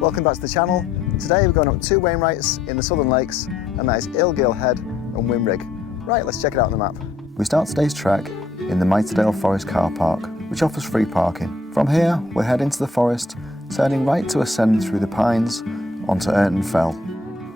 Welcome back to the channel. Today we're going up 2 Wainwrights in the Southern Lakes, and that is Illgill Head and Whin Rigg. Right, let's check it out on the map. We start today's trek in the Miterdale Forest car park, which offers free parking. From here, we're heading to the forest, turning right to ascend through the pines onto Irton Fell.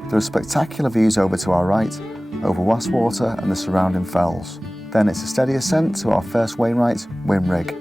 There are spectacular views over to our right, over Wast Water and the surrounding fells. Then it's a steady ascent to our first Wainwright, Whin Rigg.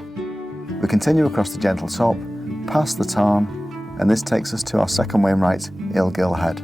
We continue across the gentle top, past the Tarn, and this takes us to our second Wainwright, Illgill Head.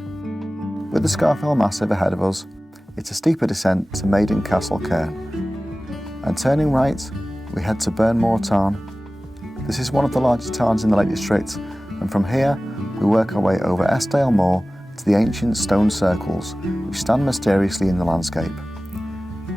With the Scafell massif ahead of us, it's a steeper descent to Maiden Castle Cairn. And turning right, we head to Burnmore Tarn. This is one of the largest tarns in the Lake District, and from here we work our way over Eskdale Moor to the ancient stone circles which stand mysteriously in the landscape.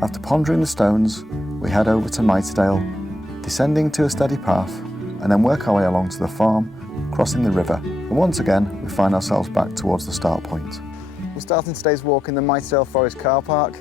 After pondering the stones, we head over to Miterdale, descending to a steady path, and then work our way along to the farm, crossing the river, and once again we find ourselves back towards the start point. We're starting today's walk in the Miterdale Forest car park,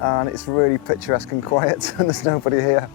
and it's really picturesque and quiet and there's nobody here.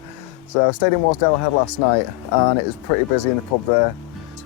So I stayed in Eskdale Head last night and it was pretty busy in the pub there.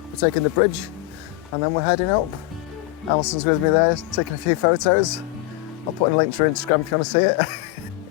We're taking the bridge and then we're heading up. Alison's with me there, taking a few photos. I'll put in a link to her Instagram if you want to see it.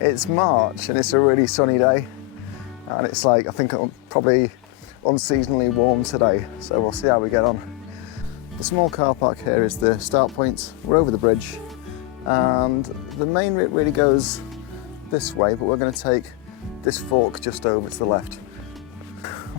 It's March and it's a really sunny day, and it's like, I think probably unseasonably warm today, so we'll see how we get on. The small car park here is the start point. We're over the bridge and the main route really goes this way, but we're going to take this fork just over to the left.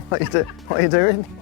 What are you doing?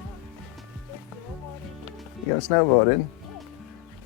You going snowboarding?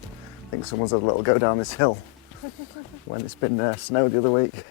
I think someone's had a little go down this hill when it's been snowed the other week.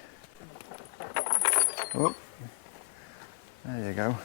Oh, there you go.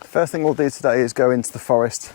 First thing we'll do today is go into the forest,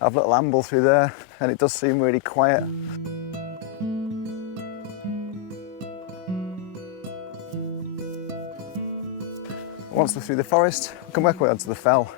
have a little amble through there, and it does seem really quiet. Once we're through the forest, we can work our way onto the fell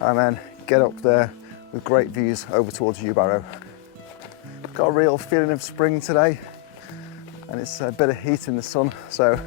and then get up there with great views over towards Barrow. Got a real feeling of spring today, and it's a bit of heat in the sun, so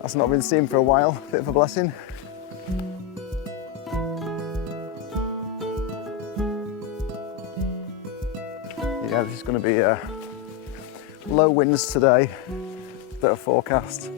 that's not been seen for a while, bit of a blessing. Yeah, this is going to be low winds today that are forecast,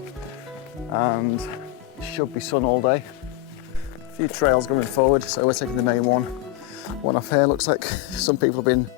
and it should be sun all day. A few trails going forward, so we're taking the main one. One off here, looks like some people have been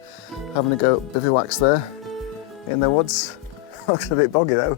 having a go at bivouacs there in the woods. Looks a bit boggy though.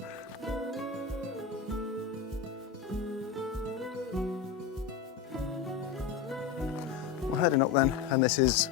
We're heading up then, and this is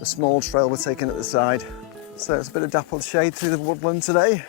the small trail we're taking at the side. So it's a bit of dappled shade through the woodland today.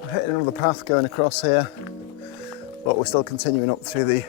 We're hitting another path going across here, but we're still continuing up through the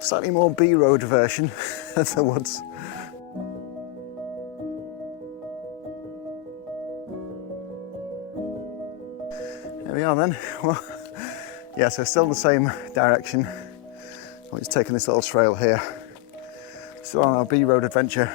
slightly more B-road version of the woods. Here we are then. Well, yeah, so still in the same direction. We're just taking this little trail here. Still on our B-road adventure.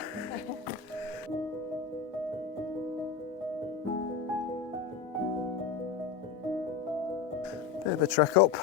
Bit of a trek up.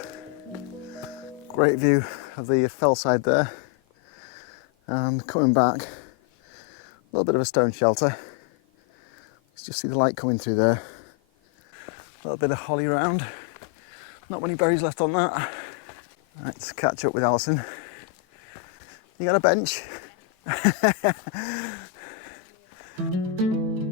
Great view of the fell side there. And coming back, a little bit of a stone shelter. Let's just see the light coming through there. A little bit of holly round. Not many berries left on that. Right, let's catch up with Alison. You got a bench?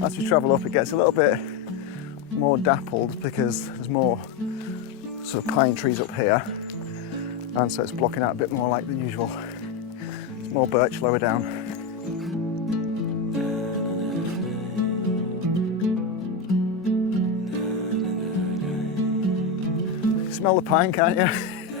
As we travel up, it gets a little bit more dappled because there's more sort of pine trees up here, and so it's blocking out a bit more light than usual. There's more birch lower down. Smell the pine, can't you?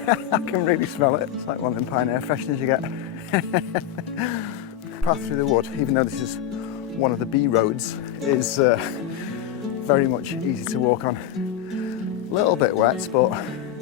I can really smell it. It's like one of them pine air fresheners you get. Path through the wood, even though this is one of the B roads, is very much easy to walk on. A little bit wet, but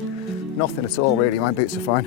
nothing at all really. My boots are fine.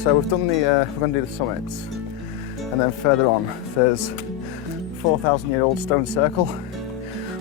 So we've done the, we're going to do the summits, and then further on there's 4,000-year-old stone circle,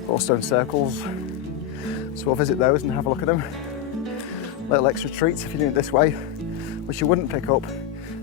or stone circles. So we'll visit those and have a look at them. Little extra treats if you're doing it this way, which you wouldn't pick up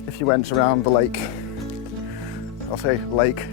if you went around the lake. I'll say lake,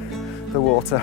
the water.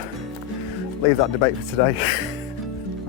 Leave that debate for today.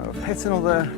We've hit another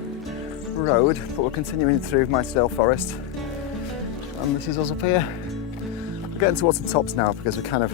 road, but we're continuing through Miterdale Forest. And this is us up here. We're getting towards the tops now because we're kind of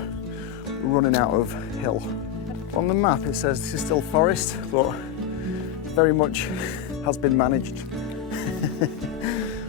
running out of hill. On the map it says this is still forest, but very much has been managed.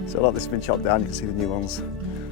So a lot of this has been chopped down, you can see the new ones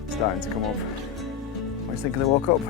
starting to come up. What do you think of the walk up?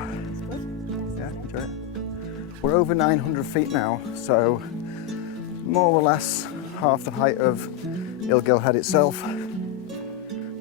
Yeah, enjoy it. We're over 900 feet now, so more or less half the height of Illgill Head itself.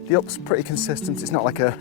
The up's pretty consistent, it's not like a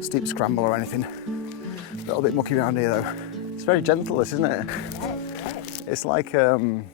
steep scramble or anything. A little bit mucky around here though. It's very gentle, this, isn't it? It's like, it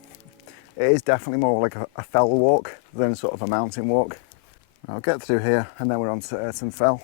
is definitely more like a fell walk than sort of a mountain walk. I'll get through here and then we're on to Irton Fell.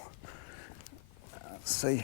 Let's see.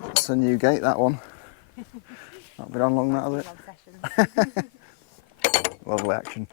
That's a new gate, that one. Not been on long, that, has it? Lovely action.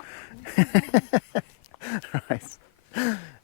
Right,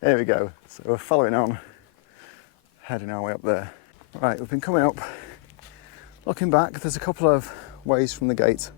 here we go. So we're following on, heading our way up there. Right, we've been coming up. Looking back, there's a couple of ways from the gate.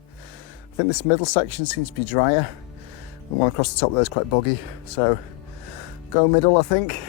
I think this middle section seems to be drier. The one across the top there is quite boggy. So go middle, I think.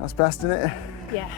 That's best, isn't it? Yeah,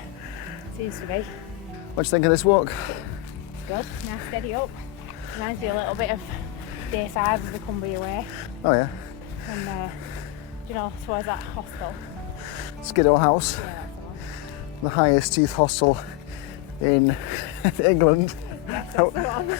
seems to be. What do you think of this walk? It's good, now steady up. Reminds me a little bit of day 5 of the Cumbria Way. Oh yeah. And you know, towards that hostel. Eskdale House. Yeah, that's the one. The highest youth hostel in England. Yes, that's the one.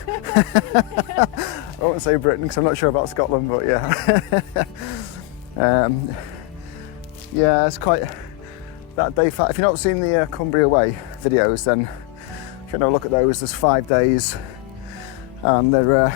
I won't say Britain because I'm not sure about Scotland, but yeah. Yeah, it's quite that day. If you've not seen the Cumbria Way videos, then you can have a look at those. There's 5 days, and they're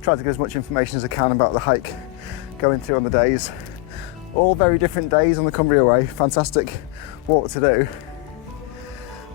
trying to get as much information as I can about the hike going through on the days. All very different days on the Cumbria Way. Fantastic walk to do.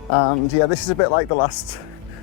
And yeah, this is a bit like the last,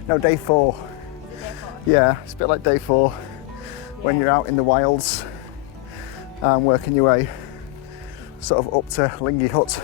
no, day 4. Yeah, it's a bit like day 4 when you're out in the wilds and working your way sort of up to Lingy Hut.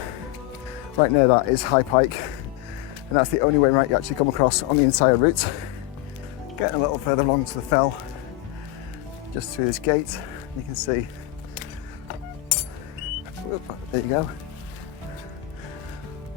Right near that is High Pike, and that's the only Wainwright you actually come across on the entire route. Getting a little further along to the fell, just through this gate, you can see, there you go,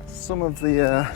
some of the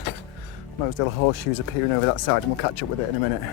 Mosedale horseshoes appearing over that side, and we'll catch up with it in a minute.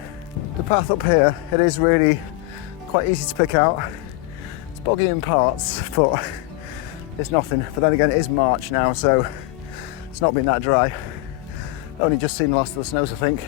The path up here, it is really quite easy to pick out. It's boggy in parts, but it's nothing. But then again, it is March now, so it's not been that dry. Only just seen the last of the snows, I think.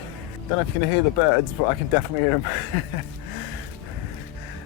Don't know if you can hear the birds, but I can definitely hear them.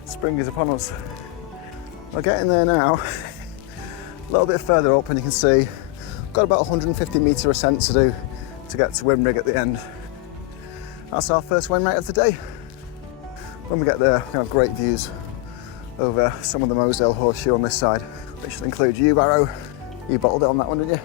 Spring is upon us. We're getting there now. A little bit further up, and you can see I've got about 150 metre ascent to do to get to Whin Rigg at the end. That's our first Wainwright of the day. When we get there, we're going to have great views over some of the Mosedale horseshoe on this side, which will include you, Barrow. You bottled it on that one, didn't you?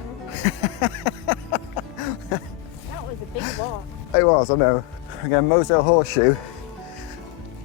That was a big walk. It was, I know. Again, Mosedale horseshoe,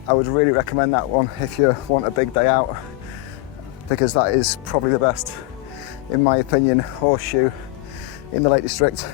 I would really recommend that one if you want a big day out, because that is probably the best, in my opinion, horseshoe in the Lake District.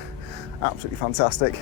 Absolutely fantastic.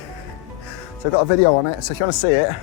So I've got a video on it, so if you want to see it,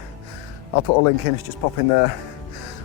I'll put a link in, just pop in there.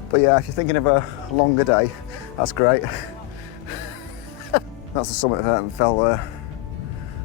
But yeah, if you're thinking of a longer day, that's great. That's the summit of Irton Fell there.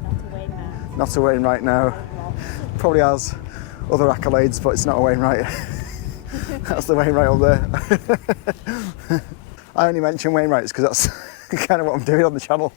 Not a Wainwright. Not a Wainwright now. Probably has other accolades, but it's not a Wainwright. That's the Wainwright up there. I only mention Wainwrights because that's kind of what I'm doing on the channel.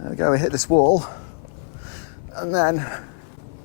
There we go, we hit this wall, and then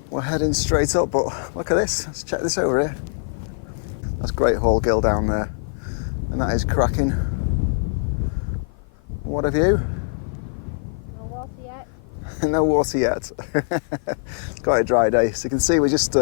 we're heading straight up, but look at this, let's check this over here. That's Great Hall Gill down there, and that is cracking. What a view. No water yet. No water yet. It's quite a dry day, so you can see we're just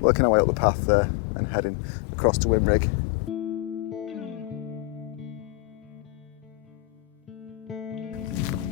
working our way up the path there and heading across to Whin Rigg.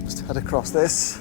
Just head across this.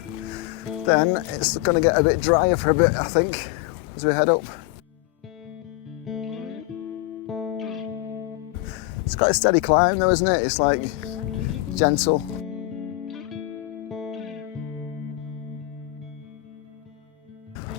Then it's going to get a bit drier for a bit, I think, as we head up. It's quite a steady climb though, isn't it? It's like gentle.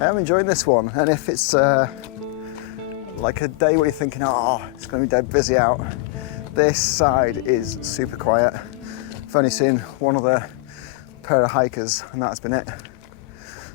I am enjoying this one, and if it's like a day where you're thinking, oh, it's going to be dead busy out, this side is super quiet. I've only seen one other pair of hikers, and that's been it.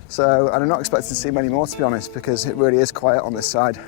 So, and I'm not expecting to see many more, to be honest, because it really is quiet on this side.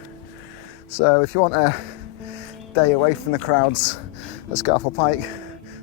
So if you want a day away from the crowds at Scafell Pike,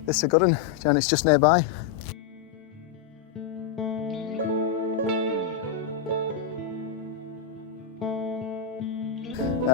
this is a good one, and it's just nearby.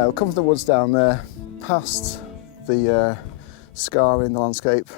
We'll come from the woods down there, past the scar in the landscape,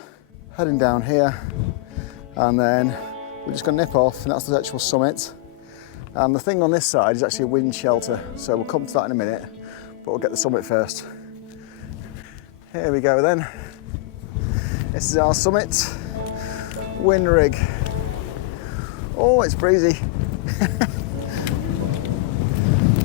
heading down here, and then we're just going to nip off, and that's the actual summit. And the thing on this side is actually a wind shelter, so we'll come to that in a minute, but we'll get the summit first. Here we go then. This is our summit, Whin Rigg. Oh, it's breezy.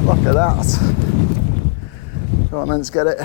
Look at that. Go on then, let's get it.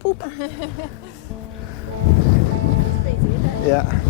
Boop. Yeah.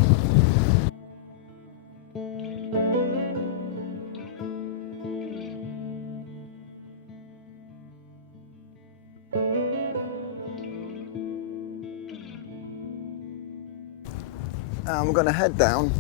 And we're going to head down.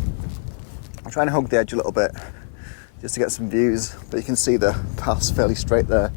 I'm trying to hug the edge a little bit just to get some views, but you can see the path's fairly straight there,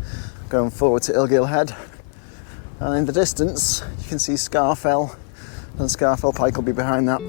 going forward to Illgill Head. And in the distance you can see Scafell, and Scafell Pike will be behind that.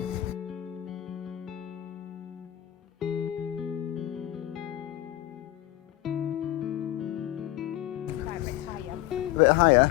A bit higher?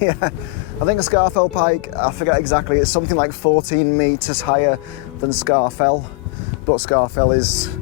Yeah, I think Scafell Pike, I forget exactly, it's something like 14 metres higher than Scafell, but Scafell is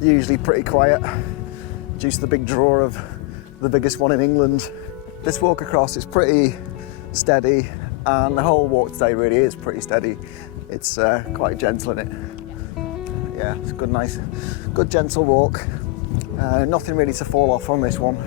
usually pretty quiet due to the big draw of the biggest one in England. This walk across is pretty steady, and the whole walk today really is pretty steady. It's quite gentle in it. Yeah, it's a good, nice, good gentle walk. Nothing really to fall off on this one.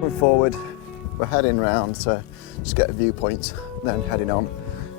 Moving forward, we're heading round to just get a viewpoint, then heading on,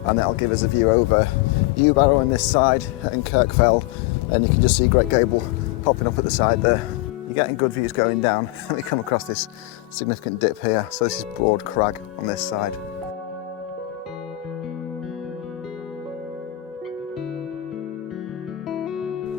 and that'll give us a view over Barrow on this side and Kirkfell, and you can just see Great Gable popping up at the side there. You're getting good views going down. We come across this significant dip here, so this is Broad Crag on this side.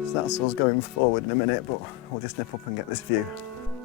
So that's us going forward in a minute, but we'll just nip up and get this view.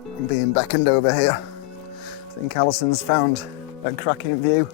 I'm being beckoned over here. I think Alison's found a cracking view.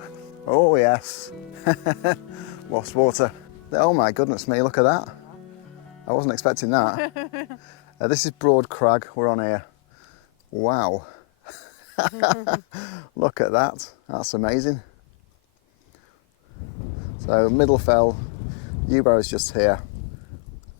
Oh yes, Wast Water. Oh my goodness me, look at that. I wasn't expecting that. This is Broad Crag we're on here. Wow. Look at that, that's amazing. So Middle Fell, Barrow's just here.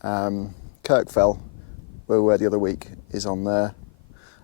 Kirkfell, where we were the other week, is on there.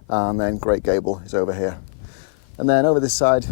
And then Great Gable is over here. And then over this side,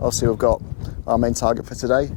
obviously we've got our main target for today,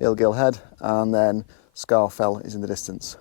Illgill Head, and then Scafell is in the distance.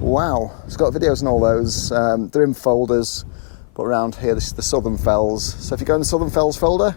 Wow, it's got videos on all those. They're in folders, but around here this is the Southern Fells. So if you go in the Southern Fells folder,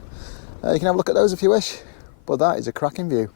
you can have a look at those if you wish. But that is a cracking view.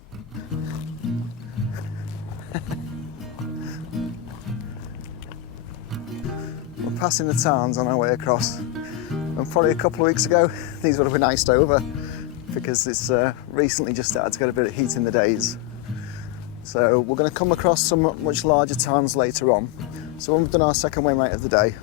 We're passing the tarns on our way across. And probably a couple of weeks ago, these would have been iced over because it's recently just started to get a bit of heat in the days. So we're going to come across some much larger tarns later on. So when we've done our second Wainwright of the day,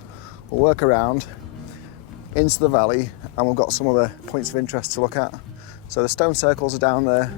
we'll work around into the valley, and we've got some other points of interest to look at. So the stone circles are down there.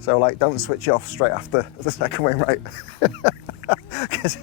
So like, don't switch off straight after the second Wainwright because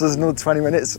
there's another 20 minutes.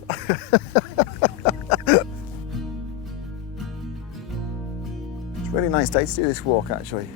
It's a really nice day to do this walk actually.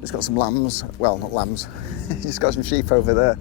Just got some lambs, well not lambs, just got some sheep over there.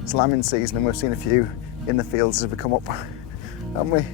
It's lambing season and we've seen a few in the fields as we come up, haven't we?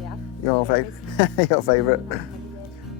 Yeah. Your favourite.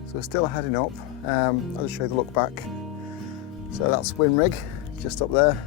So we're still heading up. I'll just show you the look back. So that's Whin Rigg, just up there.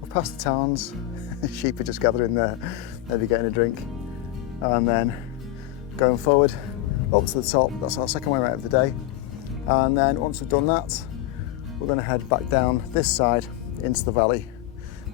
We're past the tarns. Sheep are just gathering there, maybe getting a drink. And then going forward up to the top, that's our second Wainwright of the day. And then once we've done that, we're going to head back down this side into the valley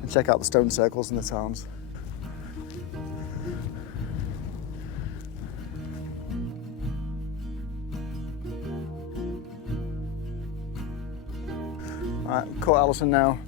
and check out the stone circles and the tarns. Right, caught Alison now.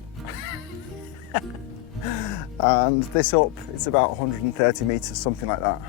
And this up, it's about 130 metres, something like that.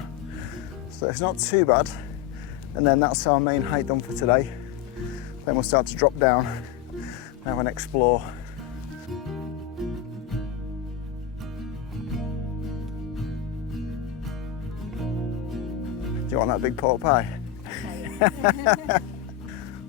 So it's not too bad. And then that's our main height done for today. Then we'll start to drop down and have an explore. Do you want that big pork pie?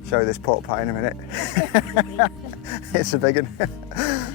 Show you this pork pie in a minute. It's a big one. I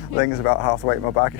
think it's about half the weight in my bag.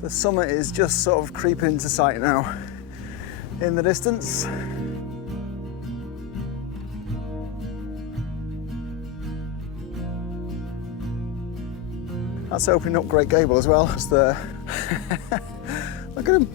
The summit is just sort of creeping into sight now in the distance. That's opening up Great Gable as well. Just look at him.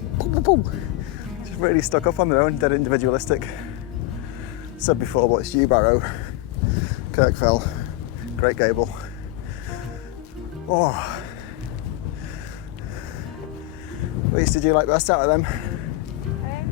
Just really stuck up on their own, dead individualistic. Said before, but it's Barrow, Fell, Great Gable. Oh. Which did you like best out of them? I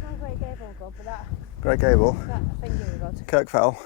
don't know Great Gable good, but that. Great Gable. That thing was good. Fell.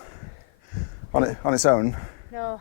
On its own. No.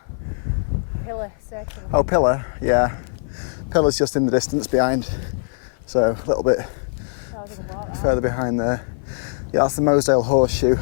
Pillar, circular. Oh, Pillar, yeah. Pillar's just in the distance behind, so a little bit further behind there. Yeah, that's the Mosedale Horseshoe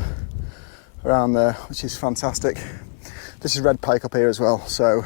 around there, which is fantastic. This is red pike up here as well, so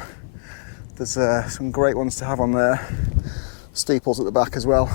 there's some great ones to have on there. Steeples at the back as well.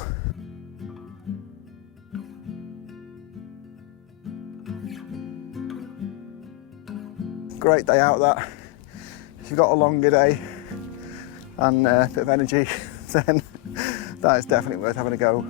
Great day out that. If you've got a longer day and a bit of energy, then that is definitely worth having a go.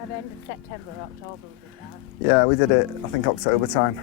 At the end of September or October we did that. Yeah, we did it, I think October time.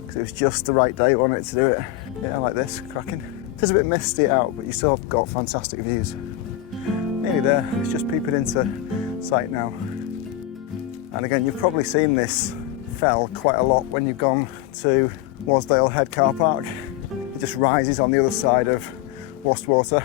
Because it was just the right day, wasn't it, to do it. Yeah, like this, cracking. It is a bit misty out, but you still have got fantastic views. Nearly there, it's just peeping into sight now. And again, you've probably seen this fell quite a lot when you've gone to Eskdale Head car park. It just rises on the other side of Wast Water.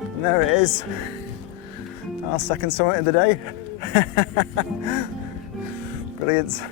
And there it is, our second summit of the day. Brilliant.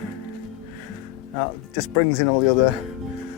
Just brings in all the other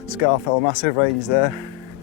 Scafell massif range there.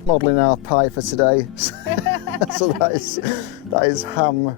Modelling our pie for today. So that is ham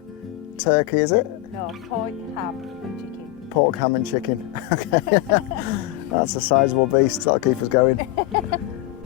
turkey, is it? No, pork, ham and chicken. Pork, ham and chicken. Okay. That's a sizable beast, that'll keep us going.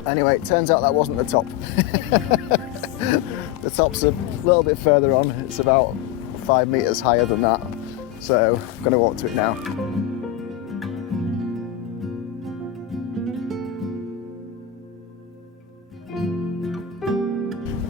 Anyway, it turns out that wasn't the top. The top's a little bit further on. It's about 5 metres higher than that. So I'm going to walk to it now.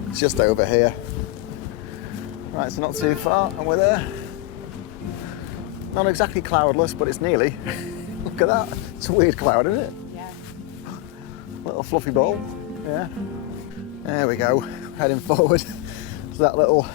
It's just over here. Right, so not too far, and we're there. Not exactly cloudless, but it's nearly. Look at that. It's a weird cloud, isn't it? Yeah. Little fluffy ball. Yeah. There we go. Heading forward to that little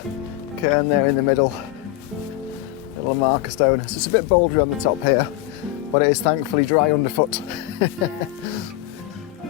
cairn there in the middle. Little marker stone. So it's a bit bouldery on the top here, but it is thankfully dry underfoot. I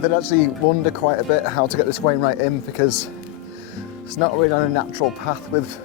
did actually wonder quite a bit how to get this Wainwright in, because it's not really on a natural path with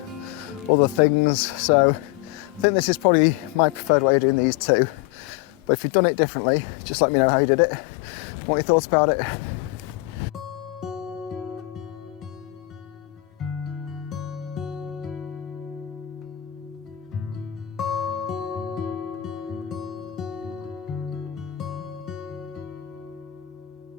other things. So I think this is probably my preferred way of doing these too. But if you've done it differently, just let me know how you did it, what your thoughts about it.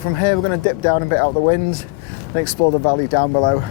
From here we're going to dip down a bit out of the wind and explore the valley down below.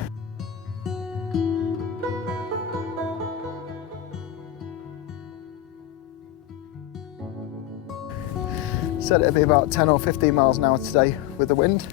Said it'd be about 10 or 15 miles an hour today with the wind.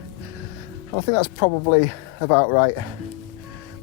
And I think that's probably about right.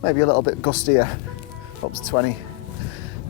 Maybe a little bit gustier, up to 20.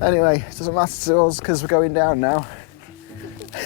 Anyway, it doesn't matter to us because we're going down now.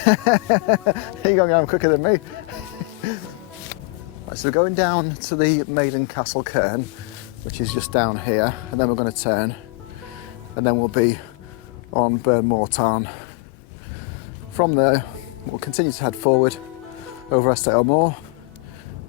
You're going home quicker than me. Right, so we're going down to the Maiden Castle Cairn, which is just down here, and then we're going to turn, and then we'll be on Burnmore Tarn. From there, we'll continue to head forward over Eskdale Moor,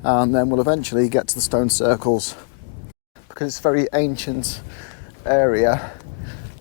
and then we'll eventually get to the stone circles, because it's a very ancient area,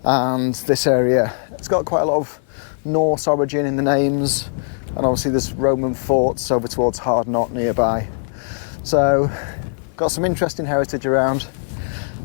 and this area, it's got quite a lot of Norse origin in the names, and obviously there's Roman forts over towards Hardknott nearby. So, got some interesting heritage around.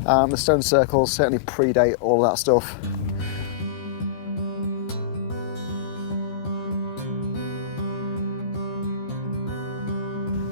The stone circles certainly predate all that stuff.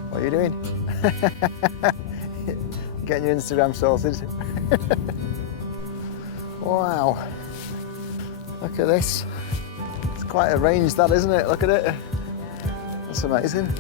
What are you doing? Getting your Instagram sorted. Wow. Look at this. It's quite a range that, isn't it? Look at it. That's amazing.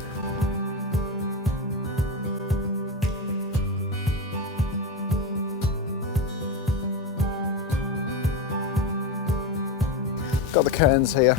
Got the cairns here,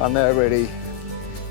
and they're really,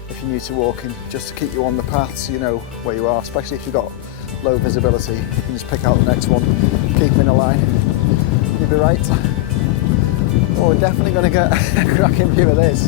if you're new to walking, just to keep you on the path so you know where you are, especially if you've got low visibility. You can just pick out the next one, keep them in a line, you'll be right. Oh, we're definitely going to get a cracking view of this.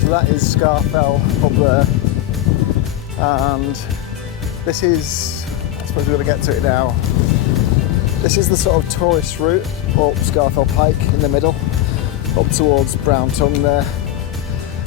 So that is Scafell up there, and this is, I suppose we're going to get to it now, this is the sort of tourist route up Scafell Pike in the middle, up towards Brown Tongue there.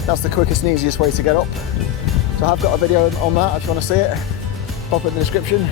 That's the quickest and easiest way to get up. So I've got a video on that if you want to see it. Pop it in the description.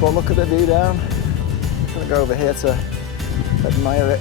But look at the view down. I'm going to go over here to admire it.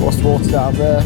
Wast Water down there.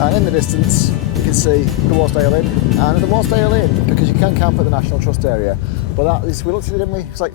And in the distance you can see the Wasdale Inn. And the Wasdale Inn, because you can camp at the National Trust area. But that is, we looked at it, didn't we? It's like,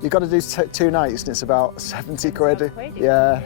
you've got to do 2 nights and it's about 70 quid. Yeah.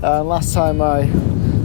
And last time I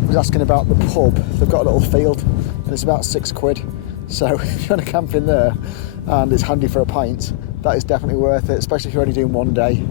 was asking about the pub, they've got a little field and it's about 6 quid. So if you want to camp in there and it's handy for a pint, that is definitely worth it, especially if you're only doing one day.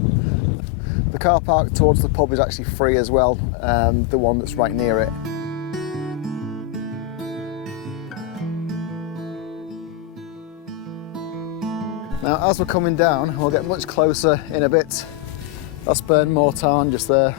The car park towards the pub is actually free as well, the one that's right near it. Now as we're coming down, we'll get much closer in a bit. That's Burnmore Tarn just there.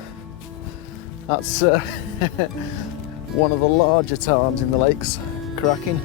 That's one of the larger tarns in the lakes, cracking.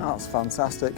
That's fantastic.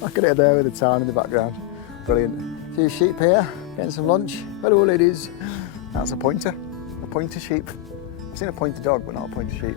Look at it there with the town in the background. Brilliant. A few sheep here, getting some lunch. Hello ladies. That's a pointer sheep. I've seen a pointer dog, but not a pointer sheep.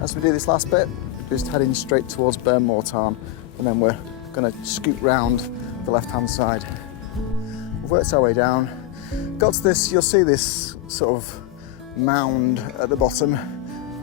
As we do this last bit, just heading straight towards Burnmore Tarn, and then we're going to scoot round the left-hand side. We've worked our way down. Got to this, you'll see this sort of mound at the bottom,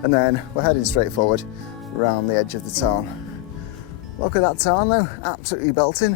and then we're heading straight forward around the edge of the tarn. Look at that tarn though, absolutely belting.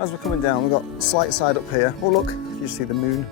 As we're coming down, we've got slight side up here. Oh look, you see the moon.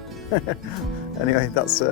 Anyway, that's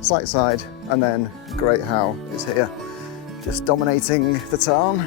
slight side, and then Great How is here, just dominating the tarn.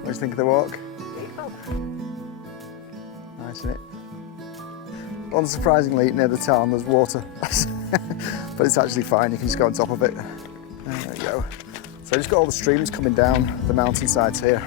What do you think of the walk? Nice, isn't it? Unsurprisingly, near the tarn there's water, but it's actually fine, you can just go on top of it. There we go. So just got all the streams coming down the mountainsides here,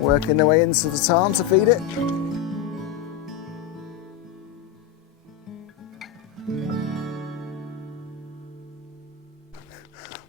working their way into the tarn to feed it.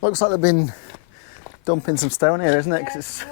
Looks like they've been dumping some stone here, isn't it? 'Cause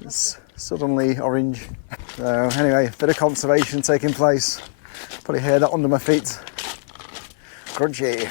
it's suddenly orange. So anyway, a bit of conservation taking place. Probably hear that under my feet. Crunchy.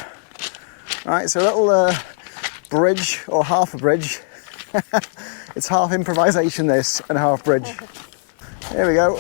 Right, so a little bridge, or half a bridge. It's half improvisation this, and half bridge. Here we go.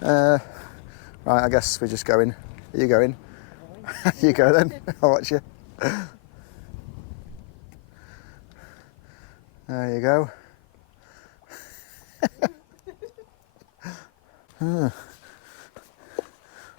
Right, I guess we're just going. Are you going? You go then, I'll watch you. There you go.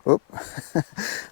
Oop.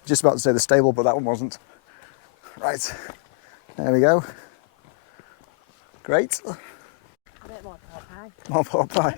Just about to say the stable, but that one wasn't. Right, there we go. Great. A bit more pork pie. More pork pie.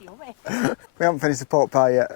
Yummy. We haven't finished the pork pie yet.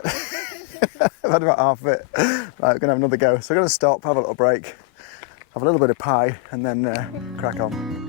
I've had about half of it. Right, we're going to have another go. So we're going to stop, have a little break, have a little bit of pie, and then crack on.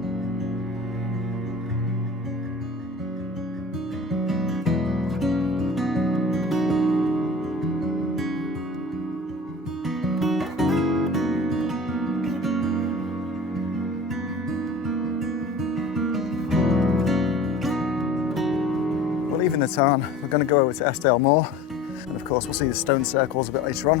Leaving the tarn, we're going to go over to Eskdale Moor, and of course we'll see the stone circles a bit later on.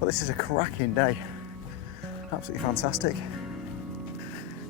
But this is a cracking day, absolutely fantastic.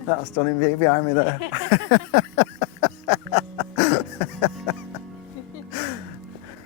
That stunning view behind me there.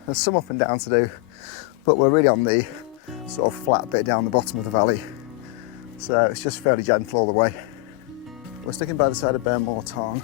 There's some up and down to do, but we're really on the sort of flat bit down the bottom of the valley, so it's just fairly gentle all the way. We're sticking by the side of Burnmore Tarn,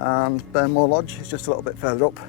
and Burnmore Lodge is just a little bit further up,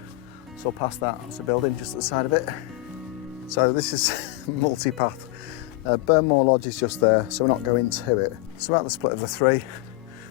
so past that, it's a building just at the side of it. So this is multi-path. Burnmore Lodge is just there, so we're not going to it. So at the split of the three,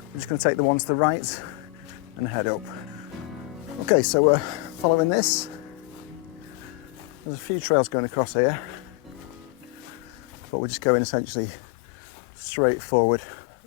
we're just going to take the one to the right and head up. Okay, so we're following this. There's a few trails going across here, but we're just going essentially straight forward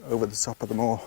over the top of the moor.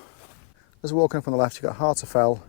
As we're walking up on the left, you've got Fell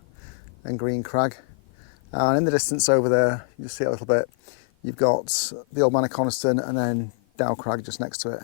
and Green Crag, and in the distance over there, you see it a little bit, you've got the Old Man of Coniston and then Dow Crag just next to it.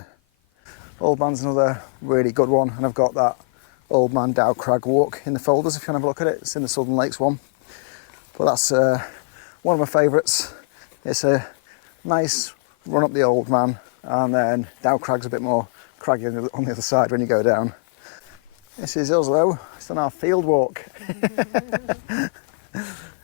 Old Man's another really good one, and I've got that Old Man Dow Crag walk in the folders if you want to have a look at it. It's in the Southern Lakes one, but that's one of my favourites. It's a nice run up the Old Man, and then Dow Crag's a bit more craggy on the other side when you go down. This is us though, it's on our field walk.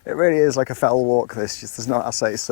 It really is like a fell walk this, just there's not, I say it's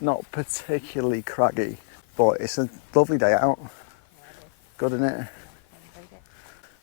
not particularly craggy, but it's a lovely day out. Good, isn't it?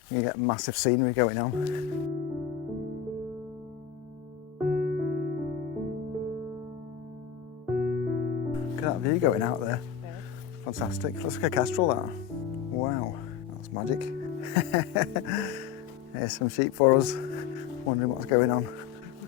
You get massive scenery going on. Look at that view going out there. Fantastic. Looks like a kestrel that. Wow, that's magic. Here's some sheep for us, wondering what's going on.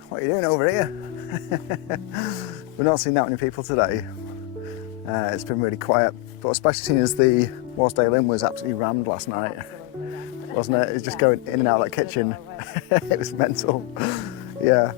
What are you doing over here? We've not seen that many people today. It's been really quiet, but especially seeing as the Wasdale Inn was absolutely rammed last night, wasn't it? It was just going in and out of that kitchen. It was mental. Yeah.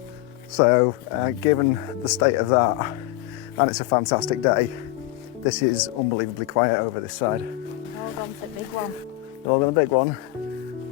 So, given the state of that, and it's a fantastic day, this is unbelievably quiet over this side. Hold on to the big one. All on a big one.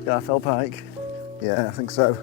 Scafell Pike. Yeah, I think so.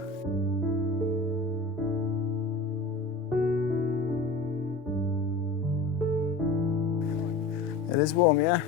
It is warm, yeah.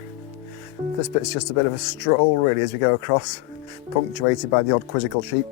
This bit's just a bit of a stroll really as we go across, punctuated by the odd quizzical sheep.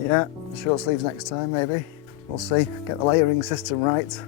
Yeah, short sleeves next time maybe. We'll see. Get the layering system right.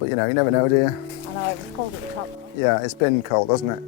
But you know, you never know, do you? I know, it was cold at the top. Yeah, it's been cold, hasn't it?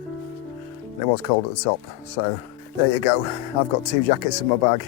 It was cold at the top, so there you go. I've got 2 jackets in my bag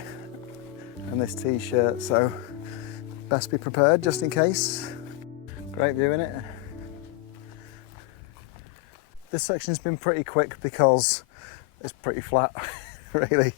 and this t-shirt, so best be prepared just in case. Great view, innit? This section's been pretty quick because it's pretty flat, really.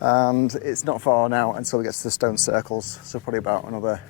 And it's not far now until we get to the stone circles, so probably about another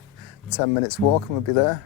10 minutes walk and we'll be there.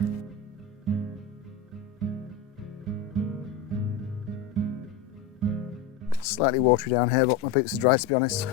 Slightly watery down here, but my boots are dry to be honest.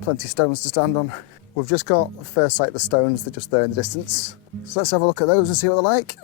Plenty of stones to stand on. We've just got the first sight of the stones, they're just there in the distance. So let's have a look at those and see what they're like.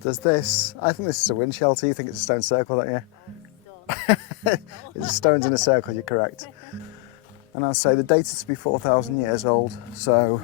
There's this, I think this is a wind shelter, you think it's a stone circle, don't you? It's stones in a circle, you're correct. And I'd say they're dated to be 4,000 years old, so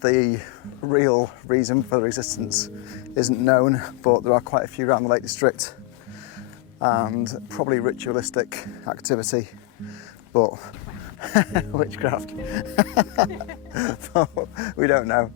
The real reason for their existence isn't known, but there are quite a few around the Lake District and probably ritualistic activity, but witchcraft. We don't know.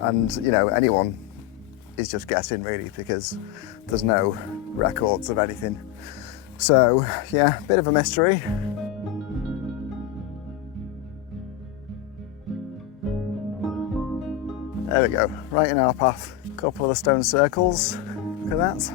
And you know, anyone is just guessing really, because there's no records of anything. So yeah, bit of a mystery. There we go, right in our path. A couple of the stone circles. Look at that.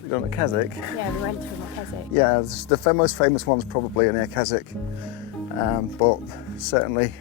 We got a Keswick. Yeah, we went to Keswick. Yeah, the most famous one's probably near Keswick, but certainly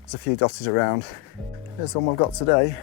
there's a few dotted around. Here's the one we've got today.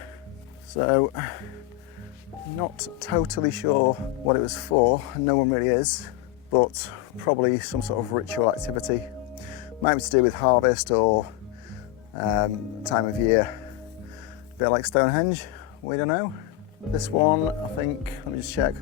So, not totally sure what it was for, and no one really is, but probably some sort of ritual activity. Might be to do with harvest or time of year. A bit like Stonehenge, we don't know. This one, I think, let me just check.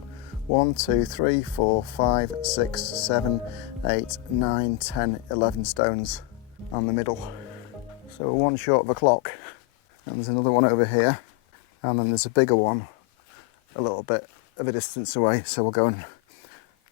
1, 2, 3, 4, 5, 6, 7, 8, 9, 10, 11 stones on the middle. So we're one short of a clock. And there's another one over here. And then there's a bigger one a little bit of a distance away. So we'll go and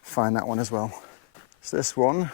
find that one as well. So this one,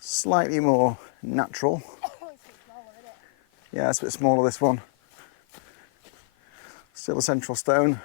slightly more natural. Yeah, it's a bit smaller, this one. Still a central stone.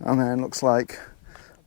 And then looks like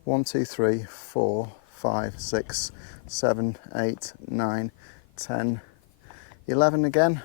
1, 2, 3, 4, 5, 6, 7, 8, 9, 10, 11 again.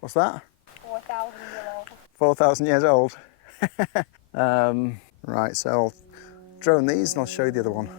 What's that? 4,000 years old. 4,000 years old. Right, so I'll drone these and I'll show you the other one.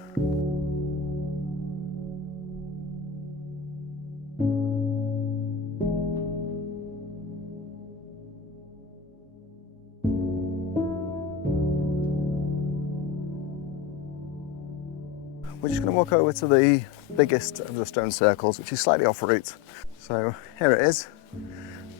We're just going to walk over to the biggest of the stone circles, which is slightly off route. So here it is.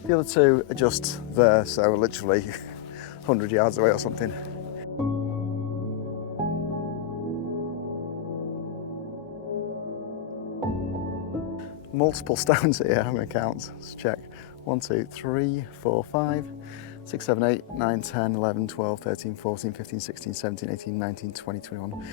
The other two are just there, so literally 100 yards away or something. Multiple stones here, I'm going to count. Let's check. 1, 2, 3, 4, 5, 6, 7, 8, 9, 10, 11, 12, 13, 14, 15, 16, 17, 18, 19, 20, 21,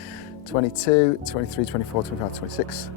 22, 23, 24, 25, 26,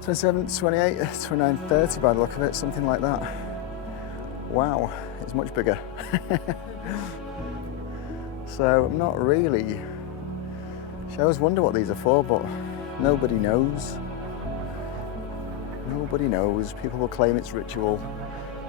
27, 28, 29, 30 by the look of it, something like that. Wow, it's much bigger. So I'm not really... I always wonder what these are for, but nobody knows. Nobody knows. People will claim it's ritual.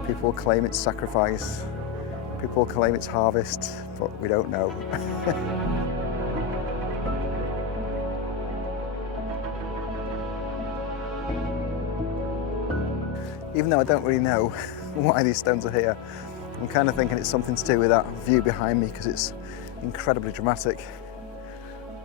People will claim it's sacrifice. People will claim it's harvest, but we don't know. Even though I don't really know why these stones are here, I'm kind of thinking it's something to do with that view behind me, because it's incredibly dramatic.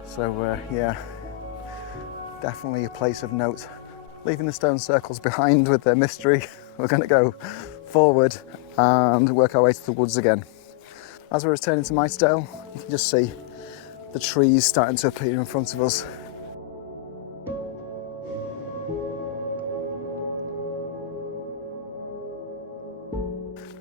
So yeah, definitely a place of note. Leaving the stone circles behind with their mystery, we're going to go forward and work our way to the woods again. As we're returning to Miterdale, you can just see the trees starting to appear in front of us.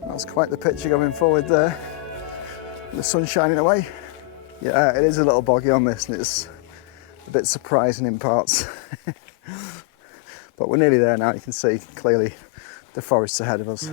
That's quite the picture going forward there. The sun shining away. Yeah, it is a little boggy on this, and it's a bit surprising in parts. But we're nearly there now. You can see clearly the forest's ahead of us.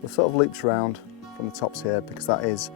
We've sort of looped around from the tops here because that is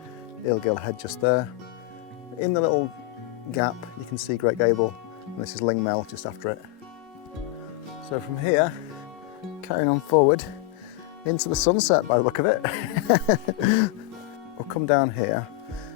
Illgill Head just there. In the little gap you can see Great Gable, and this is Lingmel just after it. So from here, carrying on forward into the sunset by the look of it. We'll come down here,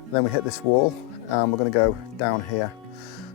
and then we hit this wall, and we're going to go down here.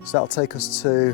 So that'll take us to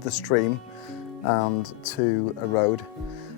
the stream and to a road.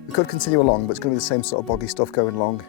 We could continue along, but it's going to be the same sort of boggy stuff going along.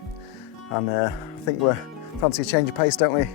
And I think we're fancy a change of pace, don't we?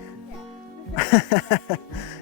Yeah.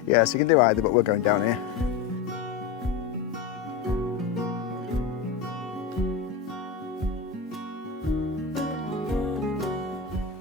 Yeah, so you can do either, but we're going down here.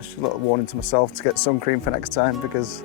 Just a little warning to myself to get sun cream for next time, because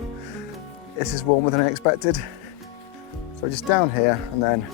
This is warmer than I expected. So just down here and then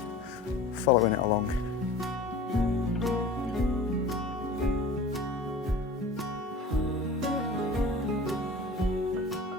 following it along.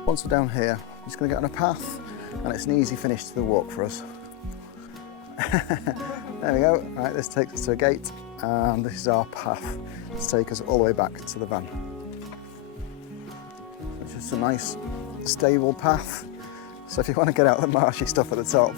Once we're down here, I'm just going to get on a path, and it's an easy finish to the walk for us. There we go. Right, this takes us to a gate, and this is our path to take us all the way back to the van. It's just a nice, stable path. So if you want to get out the marshy stuff at the top,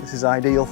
this is ideal.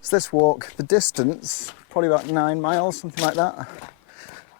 So this walk, the distance, probably about 9 miles, something like that.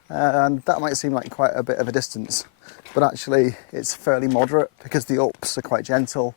And that might seem like quite a bit of a distance, but actually it's fairly moderate because the ups are quite gentle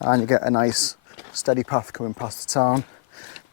and you get a nice steady path coming past the tarn.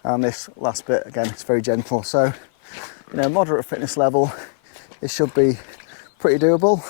And this last bit, again, it's very gentle. So, you know, moderate fitness level, it should be pretty doable.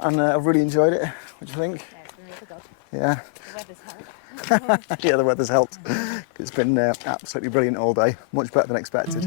And I've really enjoyed it. What do you think? Yeah, it's been really good. Yeah. The weather's helped. Yeah, the weather's helped. It's been absolutely brilliant all day, much better than expected.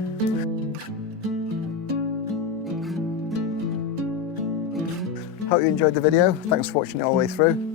Hope you enjoyed the video. Thanks for watching it all the way through.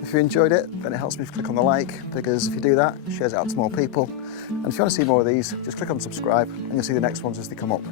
If you enjoyed it, then it helps me to click on the like, because if you do that, it shares it out to more people. And if you want to see more of these, just click on subscribe and you'll see the next ones as they come up.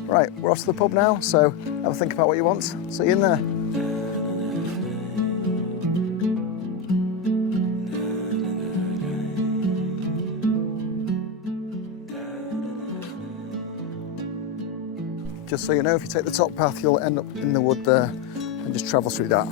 Right, we're off to the pub now, so have a think about what you want. See you in there. Just so you know, if you take the top path, you'll end up in the wood there and just travel through that.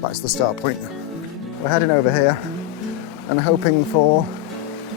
That's the start point. We're heading over here and hoping for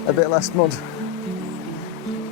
a bit less mud.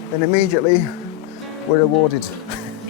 Then immediately we're rewarded.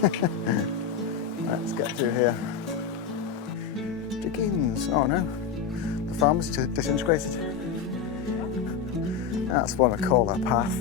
Let's get through here. Dickens, oh no, the farm's disintegrated. That's what I call a path.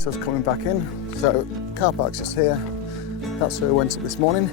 So it's coming back in. So car park's just here. That's where we went up this morning.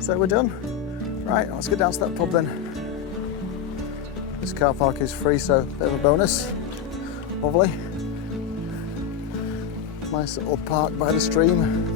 So we're done. Right, let's get down to that pub then. This car park is free, so a bit of a bonus. Lovely. Nice little park by the stream.